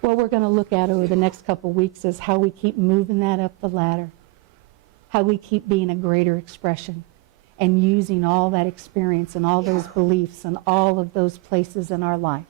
What we're going to look at over the next couple weeks is how we keep moving that up the ladder. How we keep being a greater expression and using all that experience and all those beliefs and all of those places in our life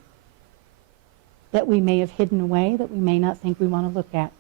that we may have hidden away, that we may not think we want to look at.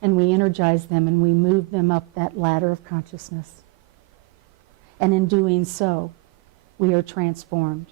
And we energize them and we move them up that ladder of consciousness. And in doing so, we are transformed.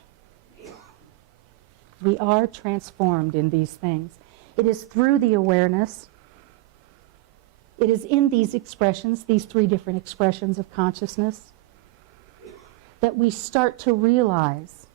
We are transformed in these things. It is through the awareness. It is in these expressions, these three different expressions of consciousness, that we start to realize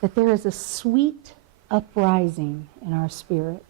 that there is a sweet uprising in our spirit.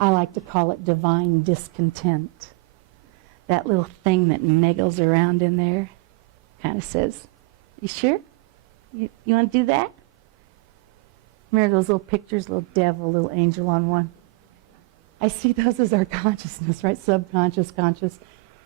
I like to call it divine discontent. That little thing that niggles around in there kind of says, you sure? You want to do that? Remember those little pictures, little devil, little angel on one? I see those as our consciousness, right? Subconscious, conscious,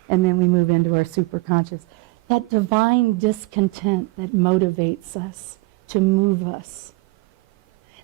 and then we move into our superconscious. That divine discontent that motivates us to move us.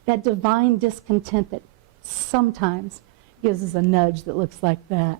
That divine discontent that sometimes gives us a nudge that looks like that.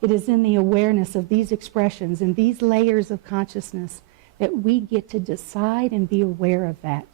It is in the awareness of these expressions and these layers of consciousness that we get to decide and be aware of that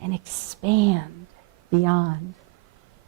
and expand beyond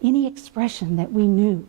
any expression that we knew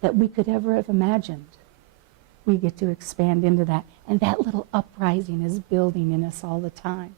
that we could ever have imagined. We get to expand into that. And that little uprising is building in us all the time.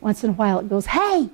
Once in a while it goes, hey!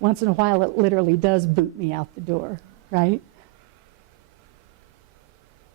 Once in a while it literally does boot me out the door, right?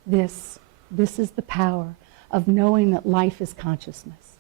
This is the power of knowing that life is consciousness,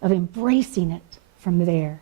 of embracing it from there.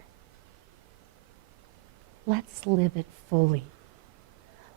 Let's live it fully.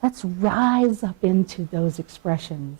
Let's rise up into those expressions.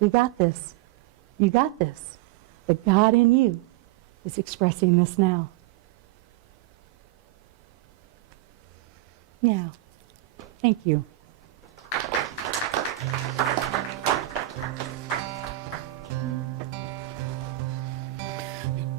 We got this. You got this. The God in you is expressing this now. Now, thank you.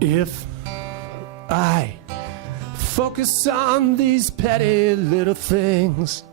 If I focus on these petty little things,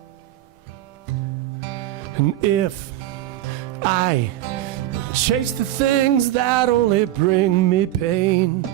and if I chase the things that only bring me pain,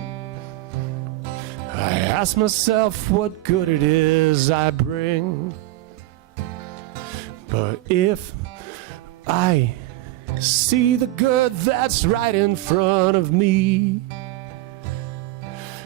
I ask myself what good it is I bring. But if I see the good that's right in front of me,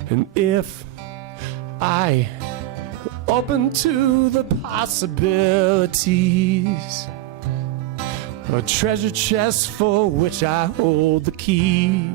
and if I open to the possibilities, a treasure chest for which I hold the key,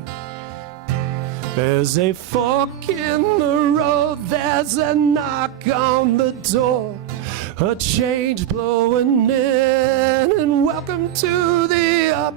there's a fork in the road, there's a knock on the door, a change blowing in, and welcome to the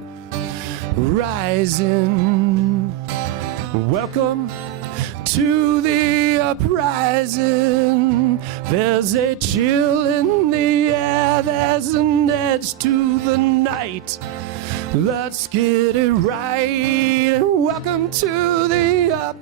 uprising. Welcome to the uprising. There's a chill in the air, there's an edge to the night. Let's get it right, and welcome to the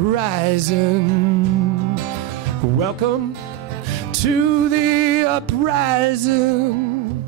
rising. Welcome to the uprising.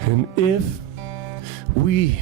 And if we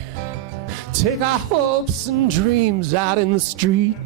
take our hopes and dreams out in the street,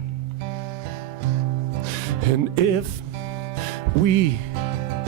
and if we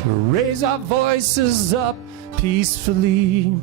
raise our voices up peacefully,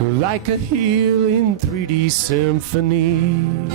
like a healing 3D symphony,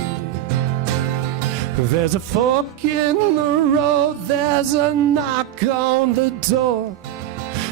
there's a fork in the road, there's a knock on the door,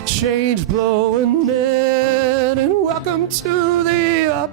change blowing in, and welcome to the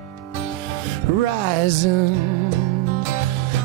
uprising.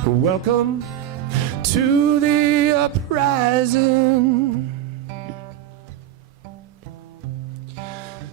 Welcome to the uprising.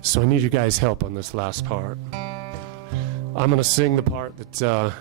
So I need you guys' help on this last part. I'm going to sing the part that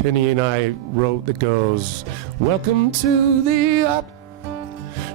Penny and I wrote that goes, welcome to the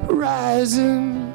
uprising.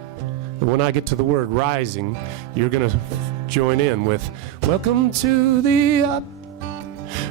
And when I get to the word rising, you're going to join in with, welcome to the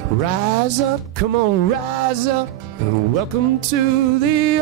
rise up, come on, rise up. And welcome to the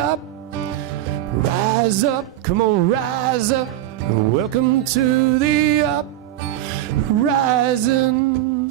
rise up, come on, rise up. And welcome to the uprising.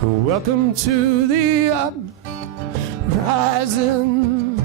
Welcome to the uprising.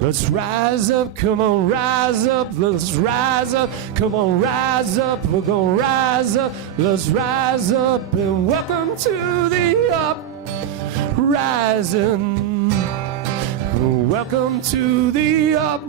Let's rise up, come on, rise up. Let's rise up, come on, rise up. We're gonna rise up, let's rise up. And welcome to the uprising. Welcome to the uprising.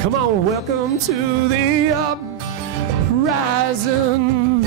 Come on, welcome to the uprising.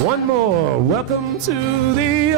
One more, welcome to the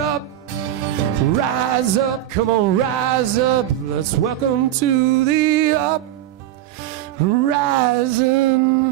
rise up, come on, rise up. Let's welcome to the uprising.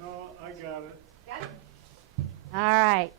No, I got it. All right.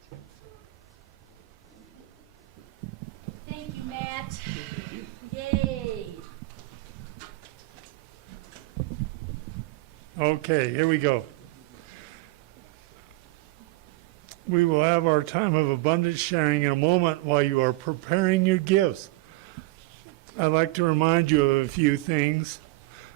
Thank you, Matt. Yay. Okay, here we go. We will have our time of abundant sharing in a moment while you are preparing your gifts. I'd like to remind you of a few things.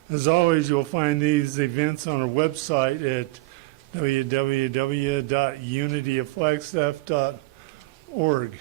As always, you'll find these events on our website at www.unityofflagstaff.org.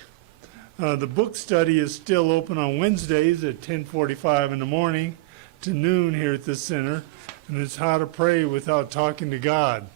The book study is still open on Wednesdays at 10:45 in the morning to noon here at the center, and it's how to pray without talking to God.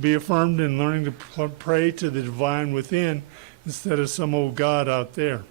Be affirmed in learning to pray to the divine within instead of some old God out there.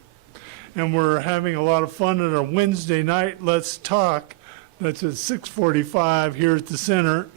And we're having a lot of fun at our Wednesday night Let's Talk. That's at 6:45 here at the center.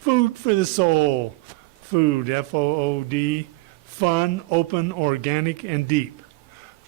Food for the soul. Food, F-O-O-D, fun, open, organic, and deep.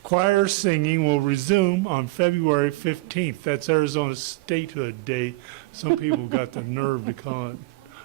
Choir singing will resume on February 15th. That's Arizona Statehood Day. Some people got the nerve to call it.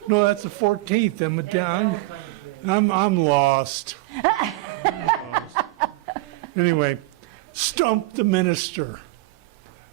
No, that's the 14th. I'm lost. Anyway, Stump the Minister.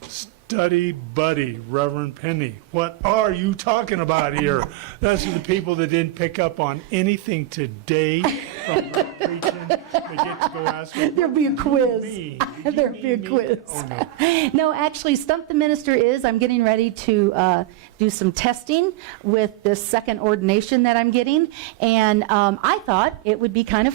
Study buddy, Reverend Penny. What are you talking about here? That's for the people that didn't pick up on anything today from her preaching. They get to go ask her, There'll be a quiz. There'll be a me? quiz. Oh, no. No, actually, Stump the Minister is, I'm getting ready to do some testing with this second ordination that I'm getting. And I thought it would be kind of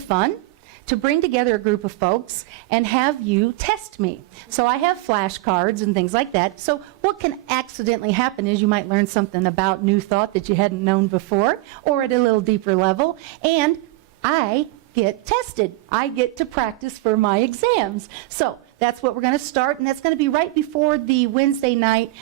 fun to bring together a group of folks and have you test me. So I have flashcards and things like that. So what can accidentally happen is you might learn something about New Thought that you hadn't known before, or at a little deeper level, and I get tested. I get to practice for my exams. So that's what we're going to start, and that's going to be right before the Wednesday night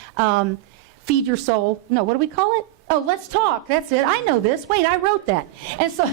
Feed Your Soul. No, what do we call it? Oh, Let's Talk. That's it. I know this. Wait, I wrote that. And so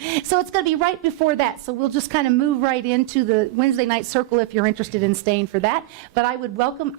it's going to be right before that. So we'll just kind of move right into the Wednesday night circle if you're interested in staying for that. But I would welcome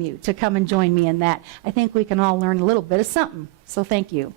you to come and join me in that. I think we can all learn a little bit of something. So thank you.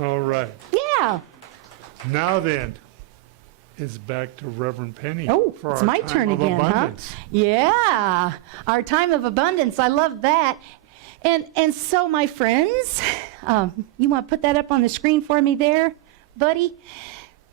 All right. Yeah. Now then, is back to Reverend Penny. Oh, for it's our my time turn of again, abundance. huh? Yeah, our time of abundance. I love that. And so, my friends, you want to put that up on the screen for me there, buddy?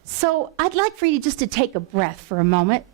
So I'd like for you just to take a breath for a moment.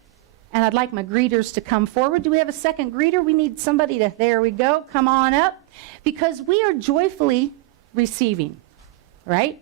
And I'd like my greeters to come forward. Do we have a second greeter? We need somebody to, there we go, come on up. Because we are joyfully receiving, right?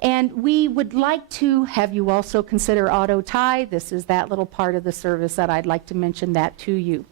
And we would like to have you also consider auto tie. This is that little part of the service that I'd like to mention that to you.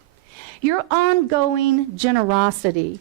Your ongoing generosity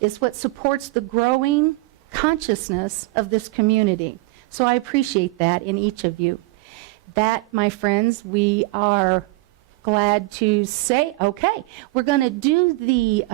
is what supports the growing consciousness of this community. So I appreciate that in each of you. That, my friends, we are glad to say, okay, we're going to do the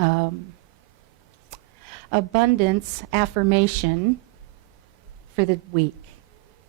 abundance affirmation for the week.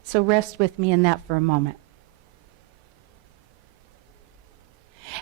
So rest with me in that for a moment.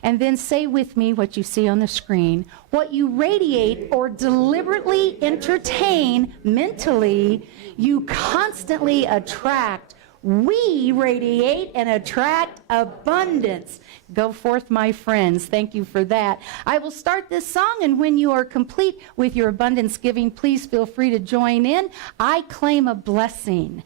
And then say with me what you see on the screen. What you radiate or deliberately entertain mentally, you constantly attract. We radiate and attract abundance. Go forth, my friends. Thank you for that. I will start this song, and when you are complete with your abundance giving, please feel free to join in. I claim a blessing.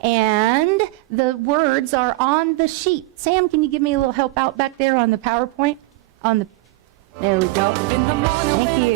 And the words are on the sheet. Sam, can you give me a little help out back there on the PowerPoint? There we go. Thank you.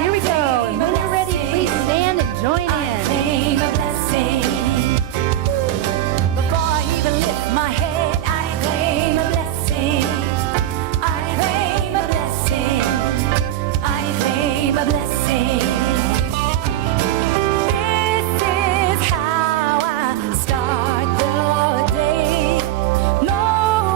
Here we go. And when you're ready, please stand and join in.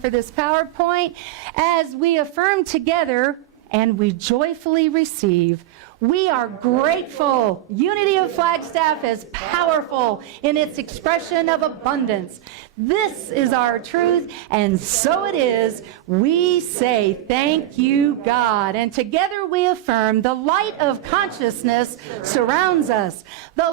For this PowerPoint, as we affirm together and we joyfully receive, We are grateful. Unity of Flagstaff is powerful in its expression of abundance. This is our truth, and so it is. We say thank you, God. And together we affirm the light of consciousness surrounds us. The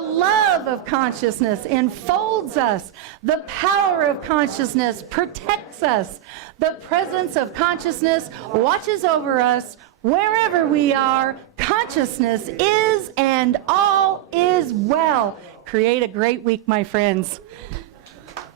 love of consciousness enfolds us. The power of consciousness protects us. The presence of consciousness watches over us. Wherever we are, consciousness is and all is well. Create a great week, my friends.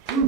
Why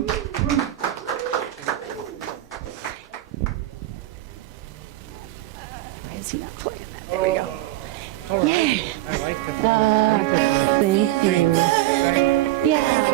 is he not playing that? There we go. All right. I like the Thank you. Yeah.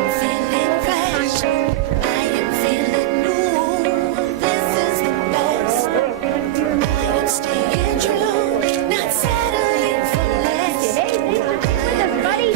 Staying true, not settling for less. Hey, thanks for being with us, buddy.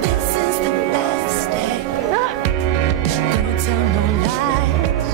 This is the best day. Gonna tell no lies.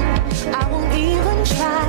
I won't even try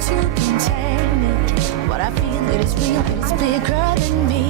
to contain it. What I feel it is real, it's bigger than me.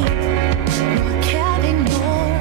No, I can't ignore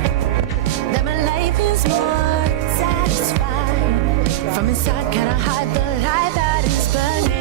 that my life is more satisfying. From inside, can I hide the light that is burning?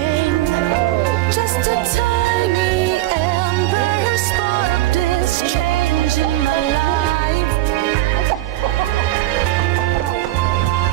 Just a tiny ember spark this change in my life.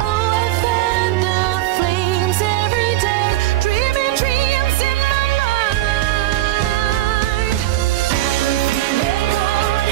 Oh, I fan the flames every day, dreaming dreams in my mind. I am feeling good,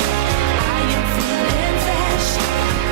I am feeling fresh,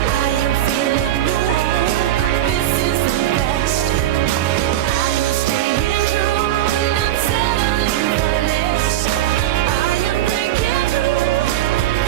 I am feeling new. This is the best. I am staying true, not settling for less. I am breaking through.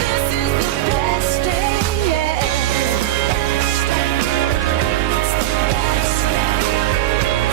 This is the best day, yeah. It's the best day.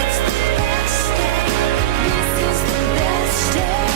It's the best day. This is the best day.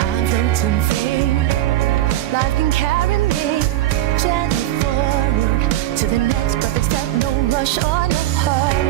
I'm floating free. Life can carry me gently forward to the next perfect step. No rush or no hurry.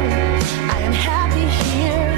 I am happy here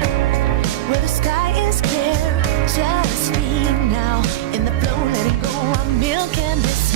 where the sky is clear. Just be now in the flow, letting go. I'm milking this